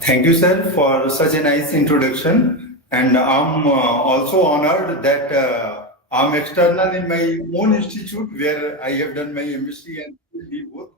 Thank you, sir, for such a nice introduction. And I'm also honored that I'm external in my own institute where I have done my MSc and PhD both.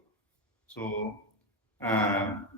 So,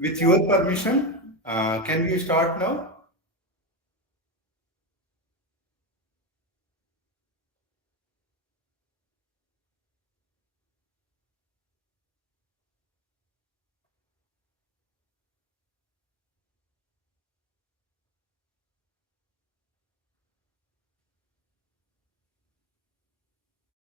with your permission, can we start now?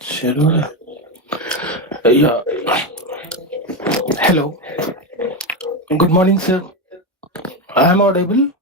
Schedule. Yeah. Hello. Good morning, sir. I am audible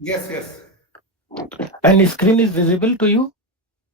Yes, yes. and the screen is visible to you.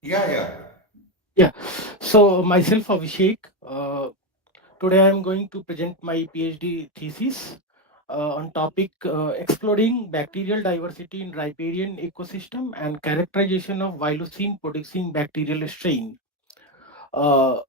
Yeah, yeah. Yeah. So myself, Abhishek. Today I am going to present my PhD thesis on topic exploring bacterial diversity in riparian ecosystem and characterization of Violocene producing bacterial strain. Uh,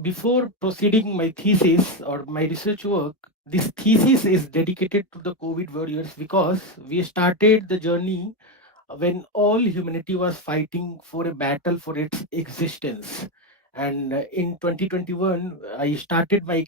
Before proceeding my thesis or my research work, this thesis is dedicated to the COVID warriors because we started the journey when all humanity was fighting for a battle for its existence. And in 2021, I started my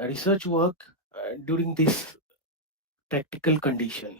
research work during this practical condition.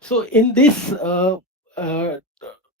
So in this uh,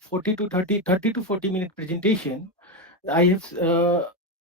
40 to 30 to 40-minute presentation, I have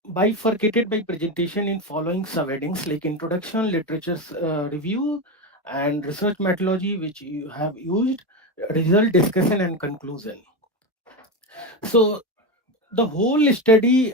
bifurcated my presentation in following subheadings like introduction, literature's review, and research methodology which you have used, result discussion, and conclusion. So the whole study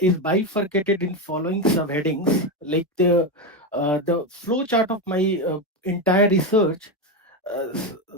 is bifurcated in following subheadings like the flow chart of my entire research.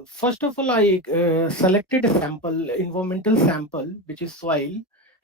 First of all, I selected a sample, environmental sample, which is soil,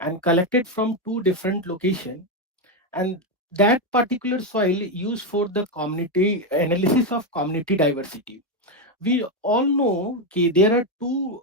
and collected from two different locations. And that particular soil used for the community analysis of community diversity. We all know there are two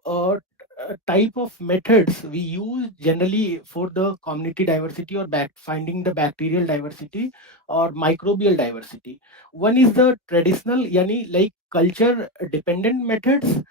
type of methods we use generally for the community diversity or finding the bacterial diversity or microbial diversity. One is the traditional, yani like culture dependent methods,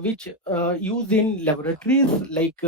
which used in laboratories like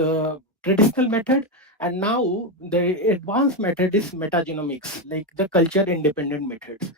traditional method, and now the advanced method is metagenomics, like the culture independent methods.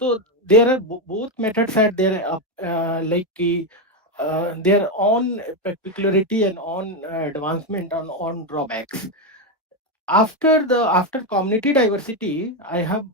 So there are both methods had their their own peculiarity and on advancement and on drawbacks. After community diversity, I have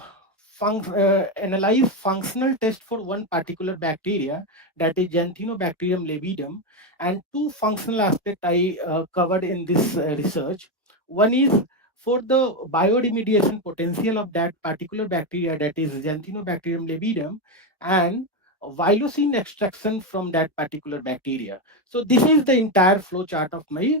analyzed functional test for one particular bacteria, that is Xanthinobacterium levidum, and two functional aspects I covered in this research. One is for the bioremediation potential of that particular bacteria, that is Xanthinobacterium levidum, and Violocene extraction from that particular bacteria. So this is the entire flow chart of my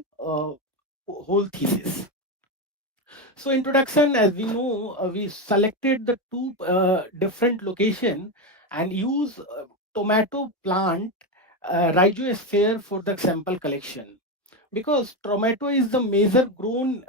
whole thesis. So introduction, as we know, we selected the two different location and use tomato plant rhizosphere for the sample collection, because tomato is the major grown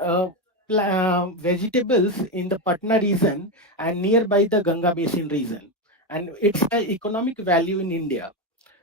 vegetables in the Patna region and nearby the Ganga Basin region, and it's the economic value in India.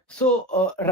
So,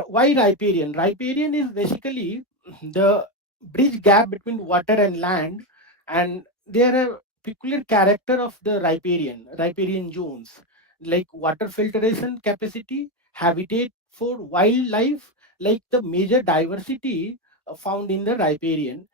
why riparian? Riparian is basically the bridge gap between water and land, and there are peculiar character of the riparian zones, like water filtration capacity, habitat for wildlife, like the major diversity found in the riparian.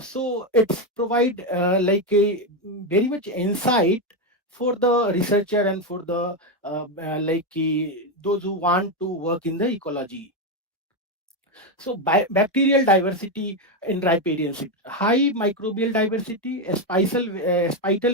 So it's provide like a very much insight for the researcher and for the those who want to work in the ecology. So bacterial diversity in riparians, high microbial diversity, a spital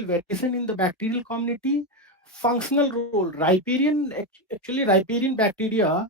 variation in the bacterial community, functional role. Actually riparian bacteria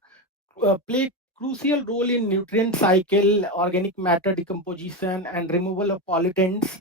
play crucial role in nutrient cycle, organic matter decomposition, and removal of pollutants.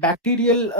Bacterial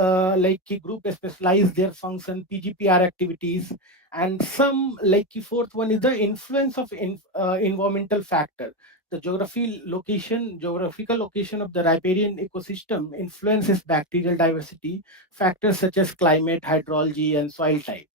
group specialize their function, PGPR activities, and some fourth one is the influence of environmental factor. The geographical location of the riparian ecosystem influences bacterial diversity. Factors such as climate, hydrology, and soil type.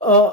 Uh,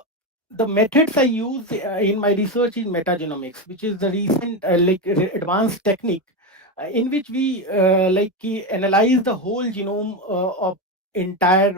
the methods I use in my research is metagenomics, which is the recent advanced technique in which we analyze the whole genome of entire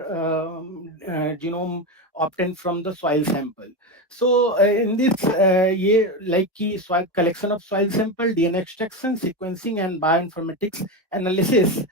genome obtained from the soil sample. So in this soil collection of soil sample, DNA extraction, sequencing, and bioinformatics analysis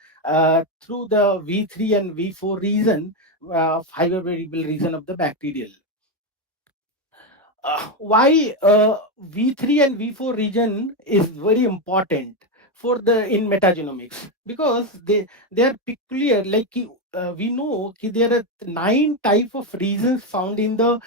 through the V3 and V4 region of higher variable region of the bacterial. Why V3 and V4 region is very important for the in metagenomics, because they are peculiar. We know there are 9 type of regions found in the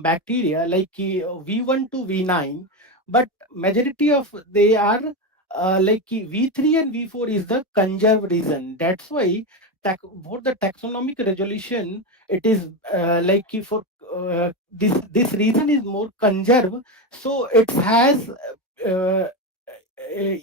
bacteria, V1 to V9, but majority of they are V3 and V4 is the conserved region. That's why for the taxonomic resolution, it is for this reason is more conserve, so it has uh,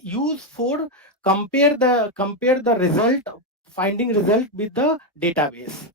use for compare the result, finding result with the database.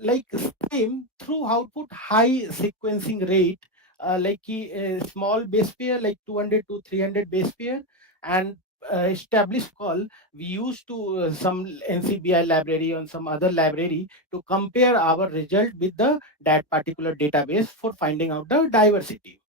Like same through output high sequencing rate, a small base pair like 200 to 300 base pair, and established call we use to some NCBI library and some other library to compare our result with the that particular database for finding out the diversity.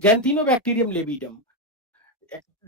Xanthinobacterium labidum.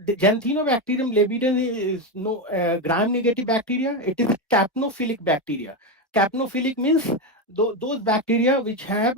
The Xanthinobacterium labidum is no gram-negative bacteria. It is a capnophilic bacteria. Capnophilic means those bacteria which have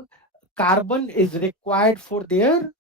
carbon is required for their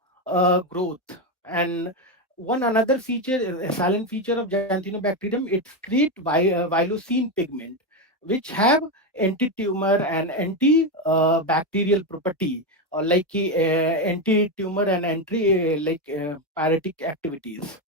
growth. And one another feature, a silent feature of Xanthinobacterium, it secrete vylocene pigment, which have anti-tumor and anti-bacterial property, or anti-tumor and pyretic activities.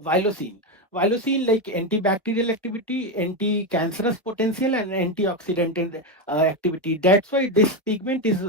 Vylocene. Vylocene like antibacterial activity, anti-cancerous potential, and antioxidant activity. That's why this pigment is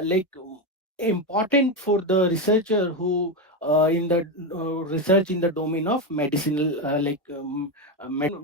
like important for the researcher who in the research in the domain of medicinal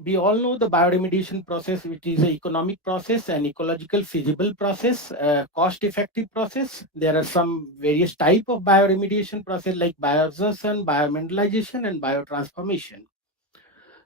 we all know the bioremediation process, which is an economic process, an ecological feasible process, cost effective process. There are some various type of bioremediation process like bioabsorption, biomineralization, and biotransformation.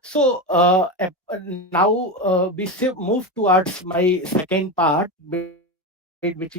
So now move towards my second part, which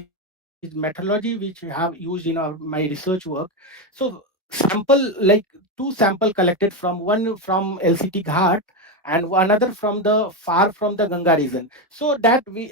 is methodology, which we have used in my research work. So sample, like two sample collected from one from LCT Ghat and another from the far from the Ganga region. So that we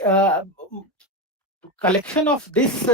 collection of this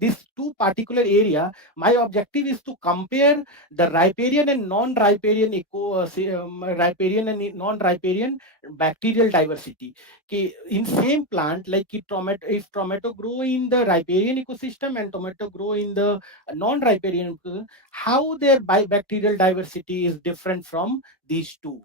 this two particular area, my objective is to compare the riparian and non-riparian riparian and non-riparian bacterial diversity. Okay, in same plant, like tomato, if tomato grow in the riparian ecosystem and tomato grow in the non-riparian ecosystem, how their bacterial diversity is different from these two.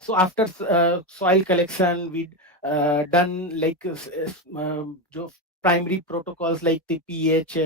So after soil collection, we done like primary protocols like the pH,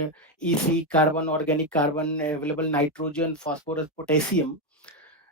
EC, carbon, organic carbon, available nitrogen, phosphorus, potassium.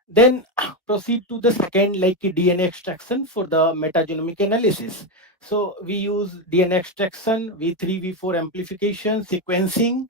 Then proceed to the second, like DNA extraction for the metagenomic analysis. So we use DNA extraction, V3, V4 amplification, sequencing,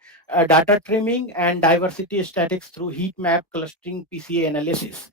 data trimming, and diversity statistics through heat map clustering PCA analysis.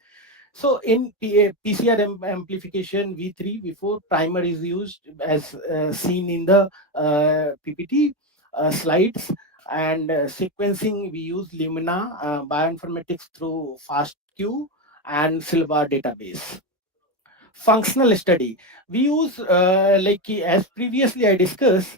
So in PCR amplification, V3, V4 primer is used as seen in the PPT slides, and sequencing we use Lumina bioinformatics through FastQ and Silva database. Functional study, we use as previously I discussed,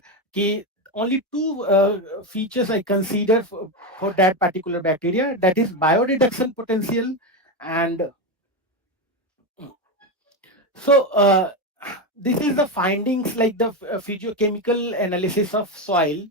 only two features I consider for that particular bacteria, that is bioreduction potential and so this is the findings, like the physiochemical analysis of soil,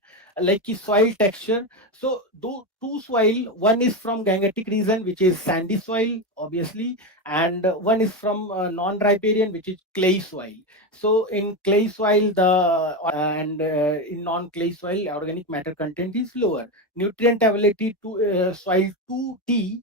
soil texture. So two soil, one is from Gangetic region, which is sandy soil, obviously, and one is from non-riparian, which is clay soil. So in clay soil, the and in non-clay soil, organic matter content is lower. Nutrient availability to soil 2T,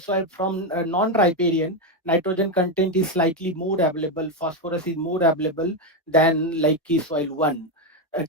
soil from non-riparian, nitrogen content is slightly more available, phosphorus is more available than soil 1.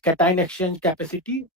Cation exchange capacity,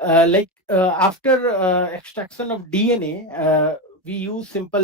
after extraction of DNA, we use simple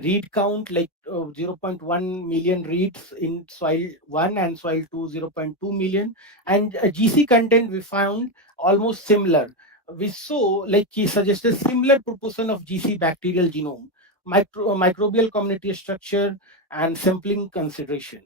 read count, zero point 0.1 million reads in soil 1 and soil 2 0.2 million, and GC content we found almost similar. We saw he suggested similar proportion of GC bacterial genome, microbial community structure, and sampling consideration.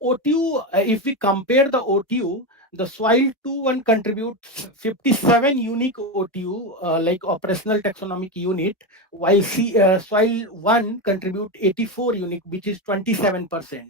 OTU, if we compare the OTU, the soil 2 1 contributes 57 unique OTU, operational taxonomic unit, while soil 1 contribute 84 unique, which is 27%.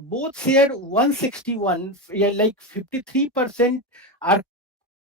Both shared 161, 53% are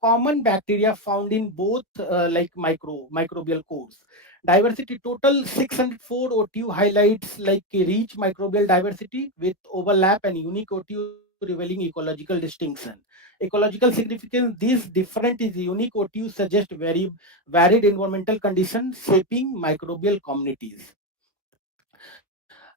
common bacteria found in both microbial cores. Diversity total 604 OTU highlights like a rich microbial diversity with overlap and unique OTU revealing ecological distinction. Ecological significance, this different is unique OTU suggest very varied environmental conditions shaping microbial communities.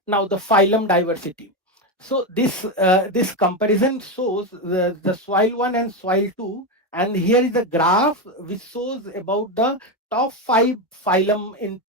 Now the phylum diversity. So this comparison shows the soil 1 and soil 2, and here is a graph which shows about the top 5 phylum in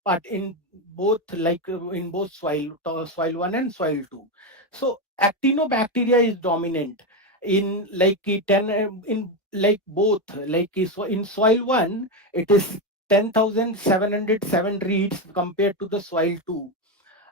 both in both soil 1 and soil 2. So actinobacteria is dominant in in like both in soil 1 it is 10,707 reads compared to the soil 2.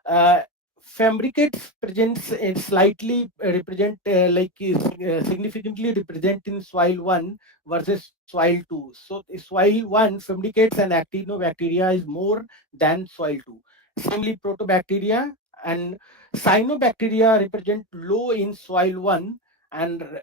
uh, Fabricates presents in slightly represent significantly represent in soil 1 versus soil 2. So soil 1 fabricates and actinobacteria is more than soil 2. Similarly, protobacteria and cyanobacteria represent low in soil 1, and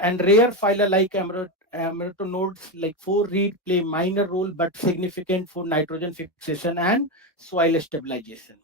and rare phyla like Amratonodes like 4 reed play minor role but significant for nitrogen fixation and soil stabilization.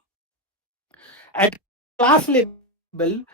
At class level,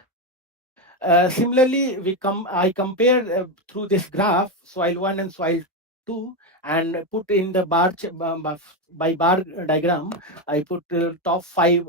similarly, I compare through this graph soil 1 and soil 2 and put in the by bar diagram. I put top five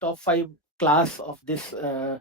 top five class of this uh,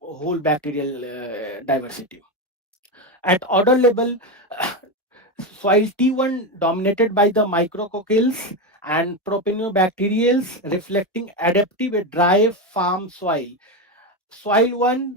whole bacterial diversity. At order level, soil T1 dominated by the micrococcales and propanobacterials, reflecting adaptive dry farm soil. Soil 1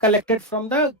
collected from the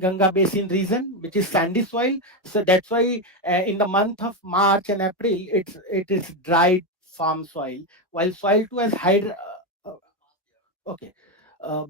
Ganga Basin region, which is sandy soil. So that's why in the month of March and April, it is dried farm soil, while soil 2 has okay. Uh,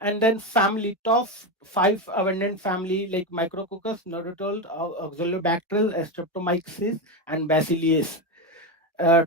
and then family top 5 abundant family like Micrococcus, Neurotold, Oxalobacter, Streptomyces, and Bacillus.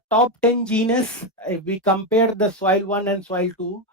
Top 10 genus, if we compare the soil 1 and soil 2,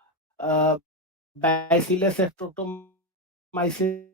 Bacillus streptomyces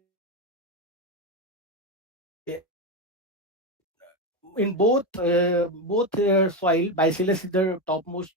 in both soil, Bacillus is the topmost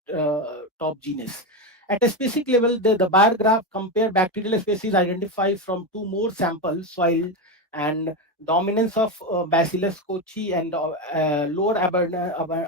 top genus. At a specific level, the bar graph compare bacterial species identified from two more samples, soil and dominance of Bacillus kochi and lower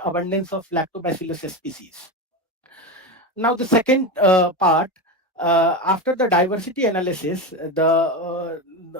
abundance of Lactobacillus species. Now the second part, after the diversity analysis,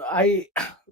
I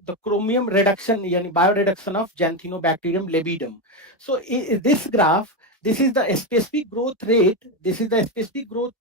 the chromium reduction, yani bioreduction of Xanthinobacterium labidum. So this graph, this is the specific growth rate. This is the specific growth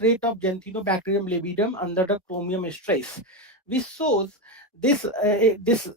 rate of Xanthinobacterium labidum under the chromium stress, which shows this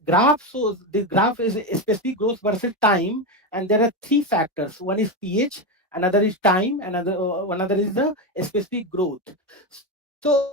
graph is a specific growth versus time, and there are three factors. One is pH, another is time, another is the specific growth. So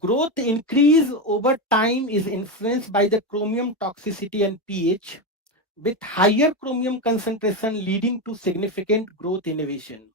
growth increase over time is influenced by the chromium toxicity and pH, with higher chromium concentration leading to significant growth inhibition.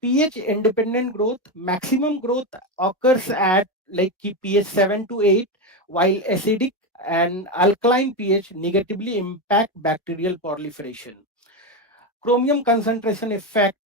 pH independent growth, maximum growth occurs at pH 7 to 8, while acidic and alkaline pH negatively impact bacterial proliferation. Chromium concentration effect,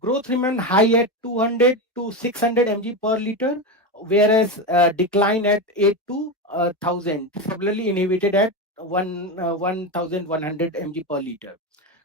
growth remain high at 200 to 600 mg per liter, whereas decline at 8 to 1000, similarly inhibited at 1100 mg per liter.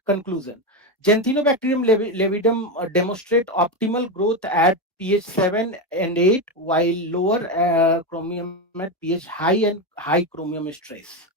Conclusion: Xanthinobacterium levidum demonstrate optimal growth at pH 7 and 8, while lower chromium at pH high and high chromium stress.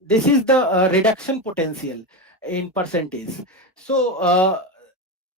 This is the reduction potential in percentage. So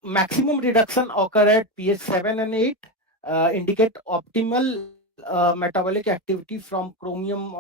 maximum reduction occur at pH 7 and 8, indicate optimal metabolic activity from chromium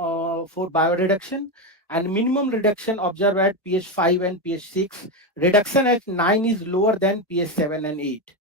for bioreduction, and minimum reduction observed at pH 5 and pH 6. Reduction at 9 is lower than pH 7 and 8.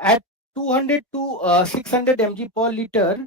At 200 to 600 mg per liter,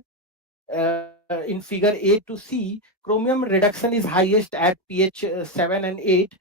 in figure A to C, chromium reduction is highest at pH 7 and 8,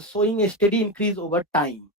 showing a steady increase over time.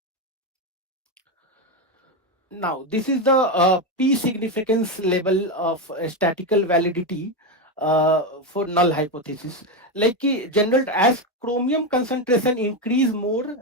Now, this is the p significance level of statistical validity for null hypothesis. Like general, as chromium concentration increase more,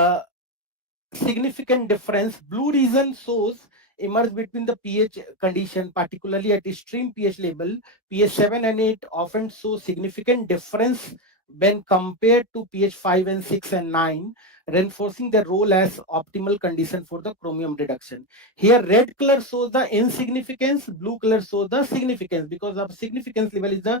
significant difference. Blue region shows emerge between the pH condition, particularly at extreme pH level. pH 7 and 8 often show significant difference when compared to pH 5 and 6 and 9, reinforcing their role as optimal condition for the chromium reduction. Here, red color shows the insignificance, blue color shows the significance, because of significance level is the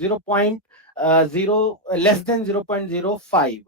0.0 less than 0.05.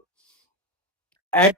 At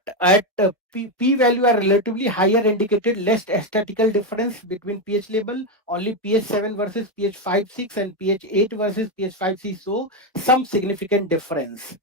p value are relatively higher, indicated less statistical difference between pH level. Only pH 7 versus pH 5 6 and pH 8 versus pH 5 6 show some significant difference.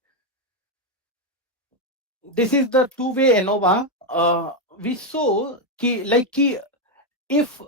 This is the two-way ANOVA. We saw if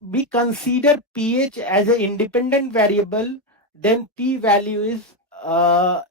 we consider pH as an independent variable, then p value is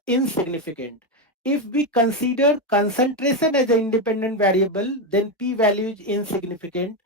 insignificant. If we consider concentration as an independent variable, then p value is insignificant.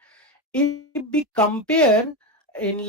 If we compare in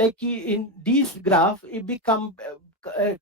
these graph, if we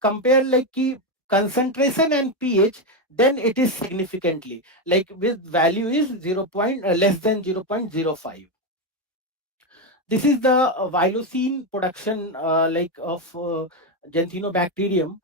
compare concentration and pH, then it is significantly, like with value is 0. Less than 0.05. This is the Violocene production of Genthinobacterium.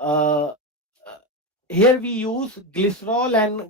Uh, uh, Here we use glycerol and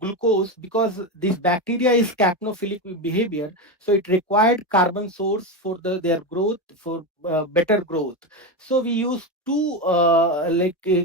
glucose because this bacteria is capnophilic behavior, so it required carbon source for their growth, for better growth. So we use two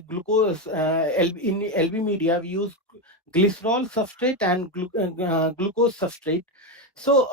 glucose in LV media. We use glycerol substrate and glucose substrate. So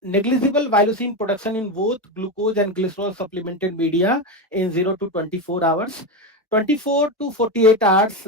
negligible Violocene production in both glucose and glycerol supplemented media in 0 to 24 hours. 24 to 48 hours,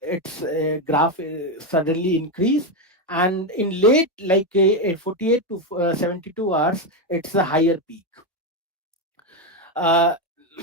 its graph suddenly increase, and in late 48 to 72 hours, it's a higher peak. Uh,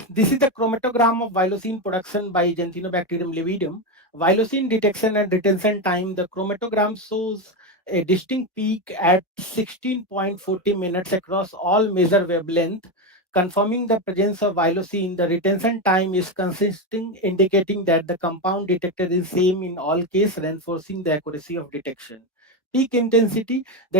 this is the chromatogram of Violocene production by Genthinobacterium levidum. Violocene detection and retention time. The chromatogram shows a distinct peak at 16.40 minutes across all measure wavelength, confirming the presence of Violocene. The retention time is consistent, indicating that the compound detected is same in all cases, reinforcing the accuracy of detection. Peak intensity. The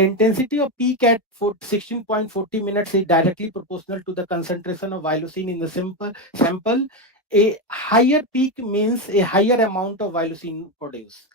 intensity of peak at 16.40 minutes is directly proportional to the concentration of Violocene in the sample. A higher peak means a higher amount of Violocene produced.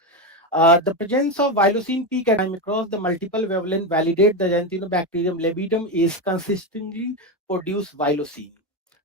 The presence of Violocene peak at time across the multiple wavelength validate the Xanthinobacterium levidum is consistently produce Violocene.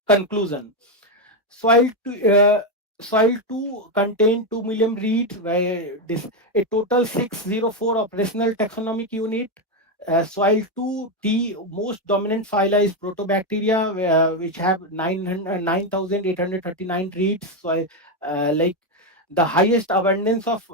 Conclusion. Soil to soil 2 contain 2 million reeds, where this a total 604 operational taxonomic unit. Soil 2 T most dominant phyla is Protobacteria, which have 9,839 reeds. So the highest abundance of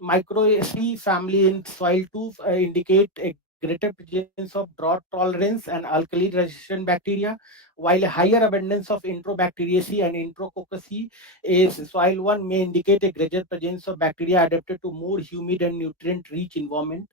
micro family in soil 2 indicate a greater presence of drought tolerance and alkali resistant bacteria, while a higher abundance of Enterobacteriaceae and Enterococci is soil 1 may indicate a greater presence of bacteria adapted to more humid and nutrient rich environment.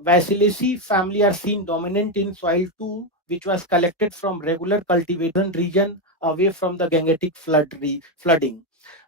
Bacillinaceae family are seen dominant in soil 2, which was collected from regular cultivation region away from the Gangetic flooding.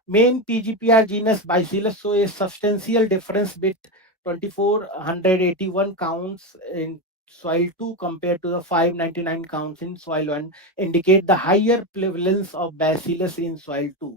Main PGPR genus Bacillus show a substantial difference with 2481 counts in soil 2 compared to the 599 counts in soil 1, indicate the higher prevalence of Bacillus in soil 2.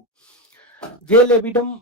J. labidum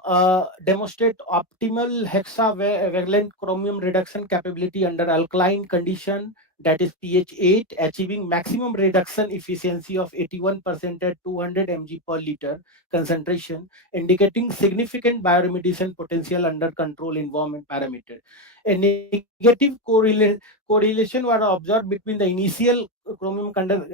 demonstrate optimal hexavalent chromium reduction capability under alkaline condition, that is pH 8, achieving maximum reduction efficiency of 81% at 200 mg per liter concentration, indicating significant bioremediation potential under control environment parameter. A negative correlation was observed between the initial chromium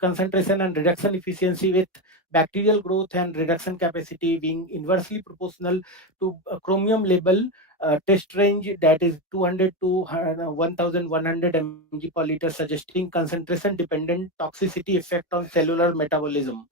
concentration and reduction efficiency, with bacterial growth and reduction capacity being inversely proportional to chromium level test range, that is 200 to 1100 mg per liter, suggesting concentration dependent toxicity effect on cellular metabolism.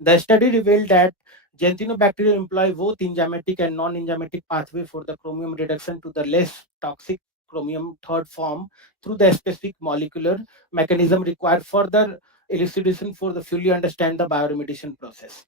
The study revealed that Xanthinobacteria employ both enzymatic and non-enzymatic pathway for the chromium reduction to the less toxic chromium third form through the specific molecular mechanism required further elucidation for the fully understand the bioremediation process.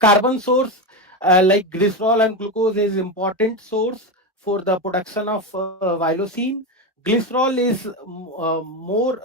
Carbon source like glycerol and glucose is important source for the production of violocine. Glycerol is more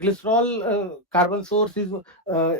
glycerol carbon source is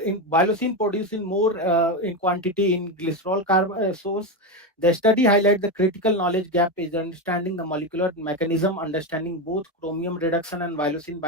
in violocine produced in more in quantity in glycerol carbon source. The study highlight the critical knowledge gap is understanding the molecular mechanism. Understanding both chromium reduction and violocine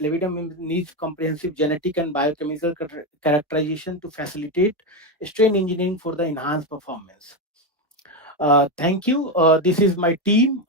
levitum needs comprehensive genetic and biochemical characterization to facilitate strain engineering for the enhanced performance. Thank you. This is my team,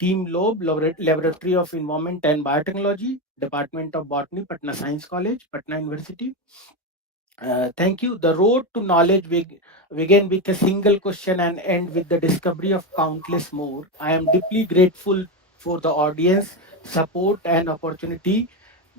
Team Loeb, Laboratory of Environment and Biotechnology, Department of Botany, Patna Science College, Patna University. Thank you. The road to knowledge began with a single question and end with the discovery of countless more. I am deeply grateful for the audience support and opportunity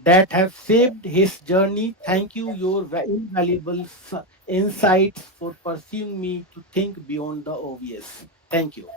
that have shaped his journey. Thank you, your invaluable insights for pursuing me to think beyond the obvious. Thank you.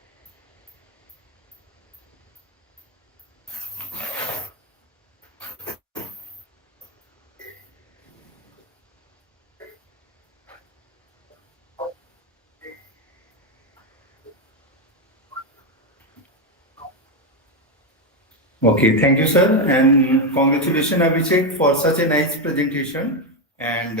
Okay, thank you, sir, and congratulations, Abhishek, for such a nice presentation. And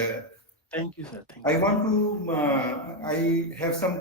Thank you, sir. Thank I you. want to, I have some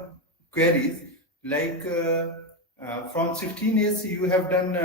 queries. Like from 16 years, you have done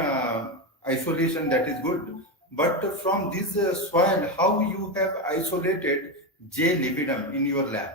isolation, that is good. But from this soil, how you have isolated J. lividum in your lab?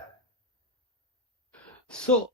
So,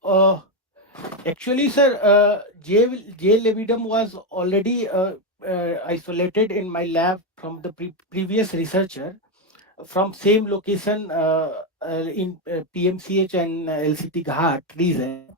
actually, sir, J. levidum was already isolated in my lab from the previous researcher from same location in PMCH and LCT Ghat region.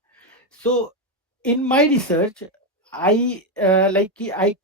So, in my research, I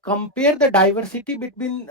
compare the diversity between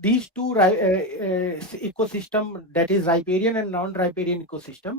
these two ecosystem, that is riparian and non-riparian ecosystem,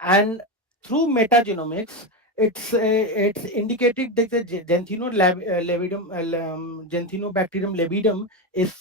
and through metagenomics it's indicated that the Genthinobacterium levidum is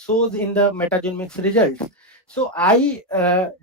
shows in the metagenomics results. So I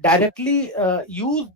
directly use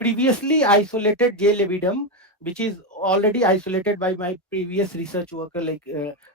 previously isolated J. levidum, which is already isolated by my previous research worker like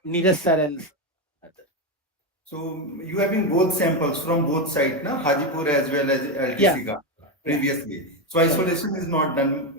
Neeraj sir and other. So you having both samples from both sides, na Hajipur as well as Yeah, LTC Ghat yeah, previously. So right. isolation is not done,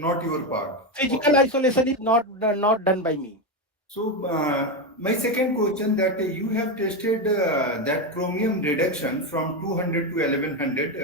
not your part. Physical Okay. isolation is not done by me. So, my second question that you have tested that chromium reduction from 200 to 1100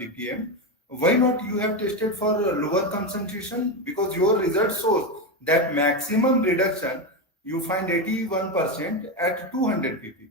ppm. Why not you have tested for lower concentration? Because your result shows that maximum reduction you find 81% at 200 ppm.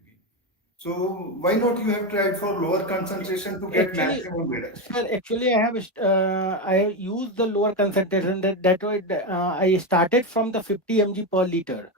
So, why not you have tried for lower concentration to get Actually, maximum reduction? sir, actually, I have used the lower concentration. That way, I started from the 50 mg per liter,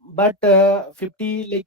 but 50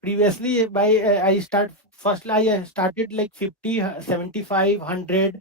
previously by I start first I started like 50, 75, 100,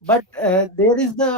but there is the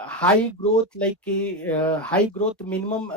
high growth high growth minimum.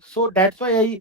So that's why I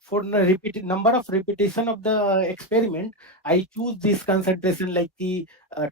for the repeat number of repetition of the experiment, I choose this concentration like the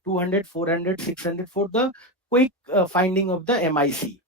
200, 400, 600 for the quick finding of the MIC.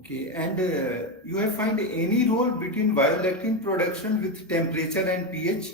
Okay, and you have find any role between violactin production with temperature and pH?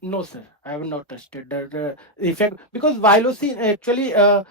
No, sir, I have not tested the effect because Vilocin actually uh,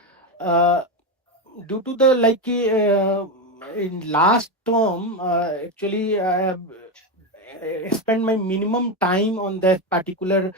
due to the in last term actually I have spent my minimum time on that particular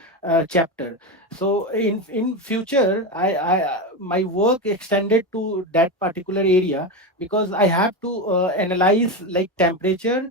chapter. So in future I my work extended to that particular area because I have to analyze like temperature,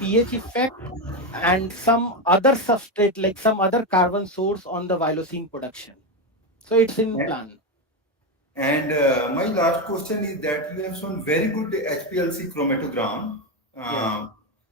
pH effect, and some other substrate like some other carbon source on the Vilocin production. So it's in plan. And my last question is that you have shown very good HPLC chromatogram. Yeah.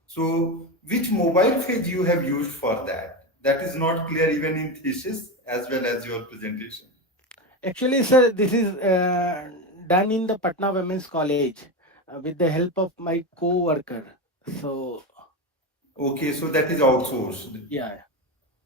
So, which mobile phase you have used for that? That is not clear even in thesis as well as your presentation. Actually, sir, this is done in the Patna Women's College with the help of my co-worker. So Okay, so that is outsourced. yeah,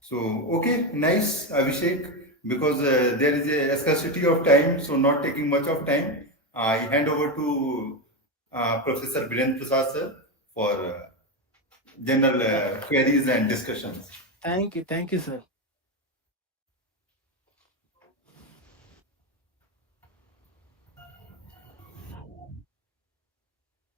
So, okay, nice, Abhishek, because there is a scarcity of time, so not taking much of time, I hand over to Professor Birendra Prasad sir for general queries and discussions. thank you, sir.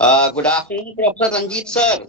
Good afternoon, Professor Ranjit sir.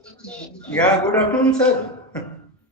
Yeah, good afternoon, sir.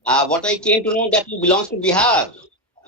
What I came to know that you belongs to Bihar.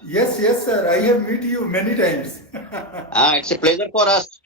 Yes, yes, sir. I have met you many times. It's a pleasure for us.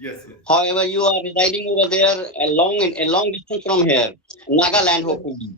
Yes, yes. However, you are residing over there a long distance from here, Nagaland, hopefully.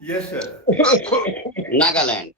Yes, sir. Nagaland.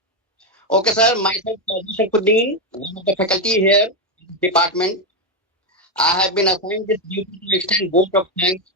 Okay, sir. Myself, Shardendu, one of the faculty here in this department. I have been assigned this duty to extend vote of thanks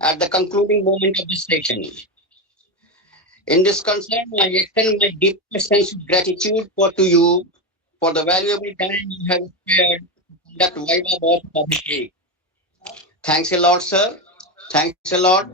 at the concluding moment of this session. In this concern, I extend my deepest sense of gratitude to you for the valuable time you have spared to conduct Viva-Voce of Abhishek. Thanks a lot, sir. Thanks a lot.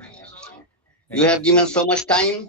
You Thank have you. given so much time.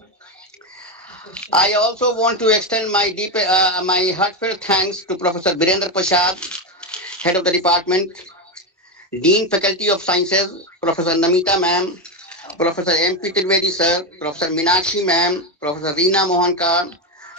I also want to extend my heartfelt thanks to Professor Birendra Prasad, head of the department, Dean Faculty of Sciences, Professor Namita ma'am, Professor M.P. Trivedi sir, Professor Meenakshi ma'am, Professor Reena Mohanka,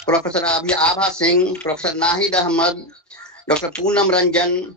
Professor Abha Singh, Professor Nahid Ahmad, Dr. Poonam Ranjan,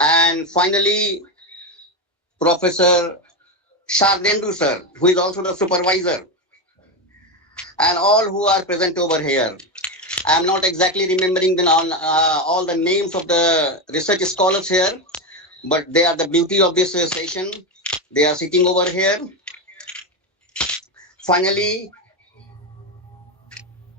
and finally Professor Shardendu sir, who is also the supervisor, and all who are present over here. I am not exactly remembering all the names of the research scholars here, but they are the beauty of this session. They are sitting over here. Finally,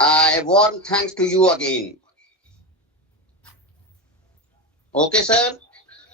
a warm thanks to you again. Okay, sir?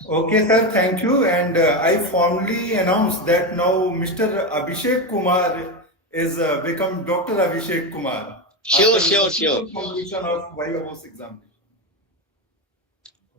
Okay, sir, thank you. And I formally announce that now Mr. Abhishek Kumar is become Dr. Abhishek Kumar Sure, after sure, sure. successful completion of Viva-Voce examination.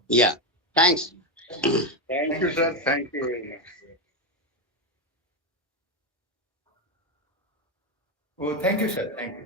Yeah. Thanks. Thank you, sir. Thank you very much. Oh, thank you, sir. Thank you.